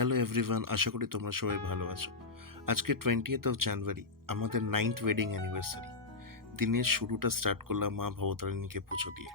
Hello everyone, আশা করি তোমরা সবাই ভালো আছো। আজকে 20th জানুয়ারি আমাদের 9th ওয়েডিং অ্যানিভার্সারি। দিনের শুরুটা স্টার্ট করলাম মা ভবতারিণীকে পুজো দিয়ে।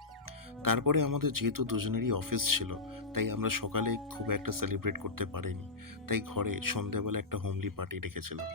তারপরে আমাদের যেহেতু দুজনেরই অফিস ছিল, তাই আমরা সকালে খুব একটা সেলিব্রেট করতে পারিনি। তাই ঘরে সন্ধ্যাবেলা একটা হোমলি পার্টি রেখেছিলাম।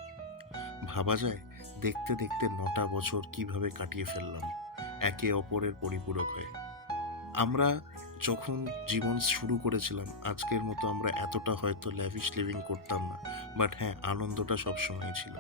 ভাবা যায় দেখতে দেখতে 9টা বছর কিভাবে কাটিয়ে ফেললাম একে অপরের পরিপূরক হয়ে। আমরা যখন জীবন শুরু করেছিলাম আজকের মতো আমরা এতটা হয়তো ল্যাভিশ লিভিং করতাম না, বাট হ্যাঁ, আনন্দটা সবসময় ছিল।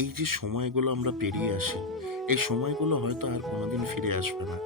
এই যে সময়গুলো আমরা পেরিয়ে আসি, এই সময়গুলো হয়তো আর কোনোদিন ফিরে আসবে না,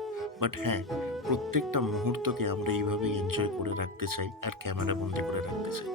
বাট হ্যাঁ, প্রত্যেকটা মুহূর্তকে আমরা এইভাবেই এনজয় করে রাখতে চাই আর ক্যামেরা বন্দি করে রাখতে চাই।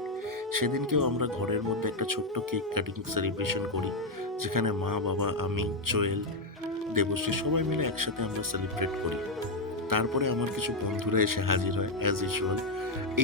সেদিনকেও আমরা ঘরের মধ্যে একটা ছোট্ট কেক কাটিং সেলিব্রেশন করি, যেখানে মা বাবা আমি জোয়েল দেবশ্রী সবাই মিলে একসাথে আমরা সেলিব্রেট করি। তারপরে আমার কিছু বন্ধুরা এসে হাজির হয় অ্যাজ ইউজুয়াল।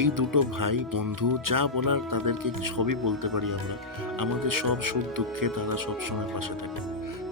এই দুটো ভাই বন্ধু যা বলার তাদেরকে সবই বলতে পারি আমরা। আমাদের সব সুখ দুঃখে তারা সবসময় পাশে থাকে।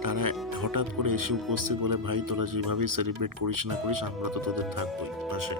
তারা হঠাৎ করে এসে উপস্থিত বলে, ভাই তোরা যেভাবেই সেলিব্রেট করিস না করিস আমরা তো তোদের থাকবোই পাশে।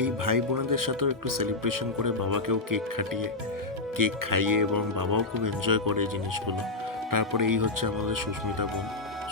এই ভাই বোনেদের সাথেও একটু সেলিব্রেশন করে বাবাকেও কেক খাইয়ে এবং বাবাও খুব এনজয় করে এই জিনিসগুলো। তারপরে এই হচ্ছে আমাদের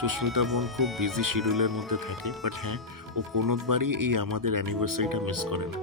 সুস্মিতা বোন খুব বিজি শিডিউলের মধ্যে থাকে, বাট হ্যাঁ, ও কোনোবারই এই আমাদের অ্যানিভার্সারিটা মিস করে না।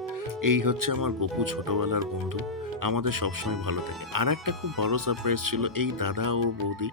এই হচ্ছে আমার গপু, ছোটবেলার বন্ধু। আমাদের সবসময় ভালো থাকে। আর একটা খুব বড় সারপ্রাইজ ছিল এই দাদা ও বৌদি।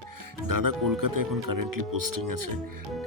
দাদা কলকাতায় এখন কারেন্টলি পোস্টিং আছে।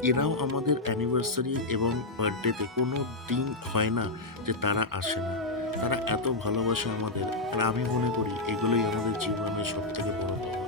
এরাও আমাদের অ্যানিভার্সারি এবং বার্থডেতে কোনো দিন হয় না যে তারা আসে না। তারা এত ভালোবাসে আমাদের, আর আমি মনে করি এগুলোই আমাদের জীবনের সবথেকে বড় পাওয়া।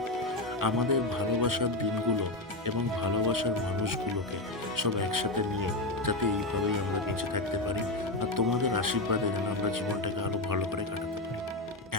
আমাদের ভালোবাসার দিনগুলো এবং ভালোবাসার মানুষগুলোকে সব একসাথে নিয়ে যাতে এইভাবেই আমরা বেঁচে থাকতে পারি, আর তোমাদের আশীর্বাদে যেন আমরা জীবনটাকে আরো ভালো করে কাটাতে পারি।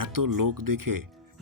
এত লোক দেখে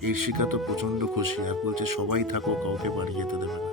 ঈর্ষিকা তো প্রচণ্ড খুশি আর বলছে সবাই থাকো, কাউকে বাড়ি যেতে দেবে না।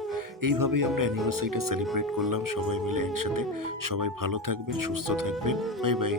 এইভাবেই আমরা অ্যানিভার্সারিটা সেলিব্রেট করলাম সবাই মিলে একসাথে। সবাই ভালো থাকবেন, সুস্থ থাকবেন। Bye bye.